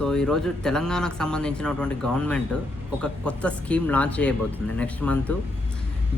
So ఈరోజు తెలంగాణకు సంబంధించినటువంటి గవర్నమెంట్ ఒక కొత్త స్కీమ్ లాంచ్ చేయబోతుంది నెక్స్ట్ మంత్.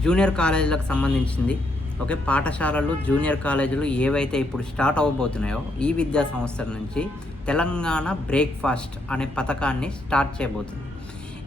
జూనియర్ కాలేజీలకు సంబంధించింది. ఓకే, పాఠశాలలు జూనియర్ కాలేజీలు ఏవైతే ఇప్పుడు స్టార్ట్ అవ్వబోతున్నాయో ఈ విద్యా సంవత్సరం నుంచి తెలంగాణ బ్రేక్ఫాస్ట్ అనే పథకాన్ని స్టార్ట్ చేయబోతుంది.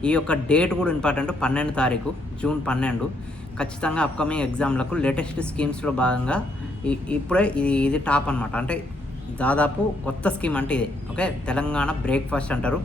ఈ యొక్క డేట్ కూడా ఇంపార్టెంట్, 12 తారీఖు జూన్ 12. ఖచ్చితంగా అప్కమింగ్ ఎగ్జామ్లకు లేటెస్ట్ స్కీమ్స్లో భాగంగా ఇప్పుడే ఇది టాప్ అనమాట. అంటే దాదాపు కొత్త స్కీమ్ అంటే ఇదే. ఓకే, తెలంగాణ బ్రేక్ఫాస్ట్ అంటారు.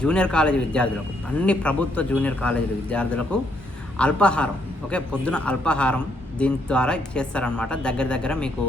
జూనియర్ కాలేజీ విద్యార్థులకు, అన్ని ప్రభుత్వ జూనియర్ కాలేజీల విద్యార్థులకు అల్పాహారం, ఓకే, పొద్దున అల్పాహారం దీని ద్వారా చేస్తారనమాట. దగ్గర మీకు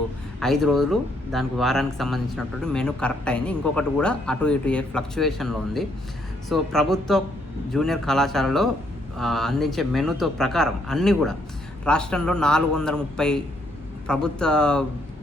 5 రోజులు దానికి వారానికి సంబంధించినటువంటి మెనూ కరెక్ట్ అయింది. ఇంకొకటి కూడా అటు ఇటు ఫ్లక్చువేషన్లో ఉంది. సో ప్రభుత్వ జూనియర్ కళాశాలలో అందించే మెనూతో ప్రకారం అన్నీ కూడా రాష్ట్రంలో 430 ప్రభుత్వ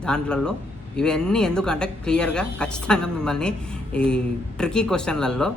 దాంట్లలో ఇవన్నీ ఎందుకంటే క్లియర్గా ఖచ్చితంగా మిమ్మల్ని ఈ ట్రికీ క్వశ్చన్లలో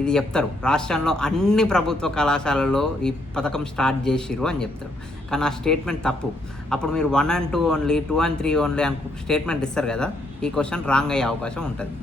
ఇది చెప్తారు. రాష్ట్రంలో అన్ని ప్రభుత్వ కళాశాలలో ఈ పథకం స్టార్ట్ చేసిరు అని చెప్తారు, కానీ ఆ స్టేట్మెంట్ తప్పు. అప్పుడు మీరు 1 and 2 ఓన్లీ, 2 and 3 ఓన్లీ అని స్టేట్మెంట్ ఇస్తారు కదా, ఈ క్వశ్చన్ రాంగ్ అయ్యే అవకాశం ఉంటుంది.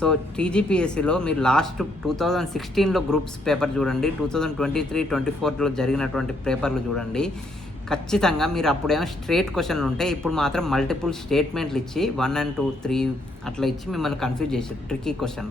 సో టీజీపీఎస్సీలో మీరు లాస్ట్ 2016లో గ్రూప్స్ పేపర్ చూడండి, 2023-24లో జరిగినటువంటి పేపర్లు చూడండి. ఖచ్చితంగా మీరు అప్పుడేమో స్ట్రేట్ క్వశ్చన్లు ఉంటాయి, ఇప్పుడు మాత్రం మల్టిపుల్ స్టేట్మెంట్లు ఇచ్చి 1 and 2, 3 అట్లా ఇచ్చి మిమ్మల్ని కన్ఫ్యూజ్ చేశారు, ట్రికీ క్వశ్చన్.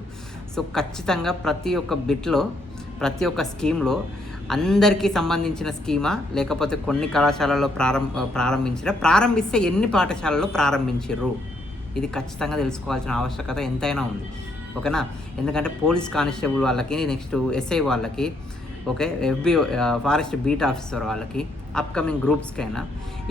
సో ఖచ్చితంగా ప్రతి ఒక్క బిట్లో, ప్రతి ఒక్క స్కీమ్లో అందరికీ సంబంధించిన స్కీమా, లేకపోతే కొన్ని కళాశాలలో ప్రారంభిస్తే ఎన్ని పాఠశాలలో ప్రారంభించారు, ఇది ఖచ్చితంగా తెలుసుకోవాల్సిన ఆవశ్యకత ఎంతైనా ఉంది. ఓకేనా, ఎందుకంటే పోలీస్ కానిస్టేబుల్ వాళ్ళకి, నెక్స్ట్ ఎస్ఐ వాళ్ళకి, ఓకే, ఫారెస్ట్ బీట్ ఆఫీసర్ వాళ్ళకి, అప్కమింగ్ గ్రూప్స్కైనా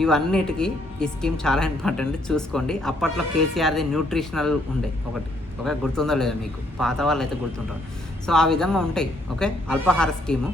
ఇవన్నిటికీ ఈ స్కీమ్ చాలా ఇంపార్టెంట్, చూసుకోండి. అప్పట్లో కేసీఆర్ది న్యూట్రిషనల్ ఉండే ఒకటి, ఓకే, గుర్తుందో లేదో మీకు, పాత వాళ్ళు అయితే గుర్తుంటారు. సో ఆ విధంగా ఉంటాయి. ఓకే, అల్పాహార స్కీము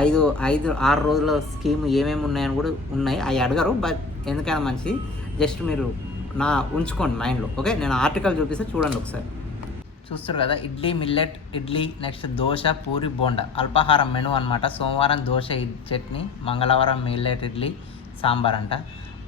5-6 రోజుల స్కీమ్ ఏమేమి ఉన్నాయని కూడా ఉన్నాయి. అవి అడగరు, బట్ ఎందుకైనా మంచిది, జస్ట్ మీరు ఉంచుకోండి మైండ్లో. ఓకే, నేను ఆర్టికల్ చూపిస్తే చూడండి ఒకసారి. చూస్తారు కదా, ఇడ్లీ, మిల్లెట్ ఇడ్లీ, నెక్స్ట్ దోశ, పూరి, బోండా అల్పాహారం మెనూ అనమాట. సోమవారం దోశ చట్నీ, మంగళవారం మిల్లెట్ ఇడ్లీ సాంబార్ అంట,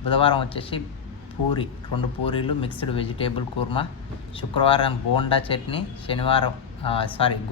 బుధవారం వచ్చేసి పూరి, 2 పూరీలు, మిక్స్డ్ వెజిటేబుల్ కుర్మా, శుక్రవారం బోండా చట్నీ,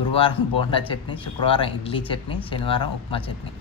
గురువారం బోండా చట్నీ, శుక్రవారం ఇడ్లీ చట్నీ, శనివారం ఉప్మా చట్నీ.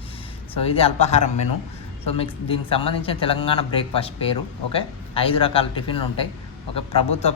సో ఇది అల్పాహారం మెనూ. సో మీకు దీనికి సంబంధించిన తెలంగాణ బ్రేక్ఫాస్ట్ పేరు. ఓకే, 5 రకాల టిఫిన్లు ఉంటాయి. ఒక ప్రభుత్వ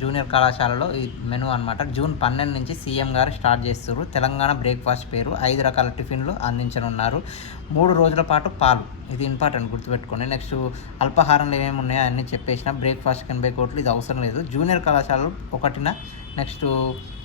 జూనియర్ కళాశాలలో ఈ మెనూ అనమాట. జూన్ 12 నుంచి సీఎం గారు స్టార్ట్ చేస్తారు. తెలంగాణ బ్రేక్ఫాస్ట్ పేరు, 5 రకాల టిఫిన్లు అందించనున్నారు. 3 రోజుల పాటు పాలు, ఇది ఇంపార్టెంట్, గుర్తుపెట్టుకోండి. నెక్స్ట్ అల్పాహారంలో ఏమేమి ఉన్నాయో అన్నీ చెప్పేసిన. బ్రేక్ఫాస్ట్ కింద కోట్లు ఇది అవసరం లేదు. జూనియర్ కళాశాలలు 1న, నెక్స్ట్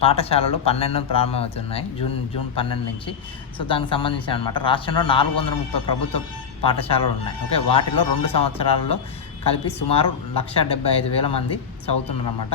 పాఠశాలలు 12 ప్రారంభమవుతున్నాయి, జూన్ 12 నుంచి. సో దానికి సంబంధించి అనమాట. రాష్ట్రంలో 430 ప్రభుత్వ పాఠశాలలు ఉన్నాయి. ఓకే, వాటిలో 2 సంవత్సరాలలో కలిపి సుమారు 175,000 మంది చదువుతున్నారన్నమాట.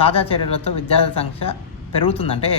తాజా చర్యలతో విద్యార్థుల సంఖ్య పెరుగుతుంది, అంటే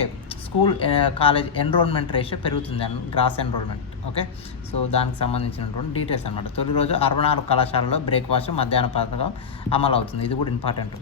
స్కూల్ కాలేజ్ ఎన్రోల్మెంట్ రేషియో పెరుగుతుంది, గ్రాస్ ఎన్రోల్మెంట్. ఓకే, సో దానికి సంబంధించినటువంటి డీటెయిల్స్ అనమాట. తొలి రోజు 64 కళాశాలలో బ్రేక్ఫాస్ట్ మధ్యాహ్న పథకం అమలు అవుతుంది, ఇది కూడా ఇంపార్టెంట్,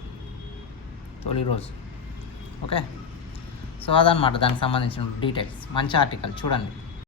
తొలి రోజు. ఓకే, సో అదనమాట దానికి సంబంధించిన డీటెయిల్స్. మంచి ఆర్టికల్ చూడండి.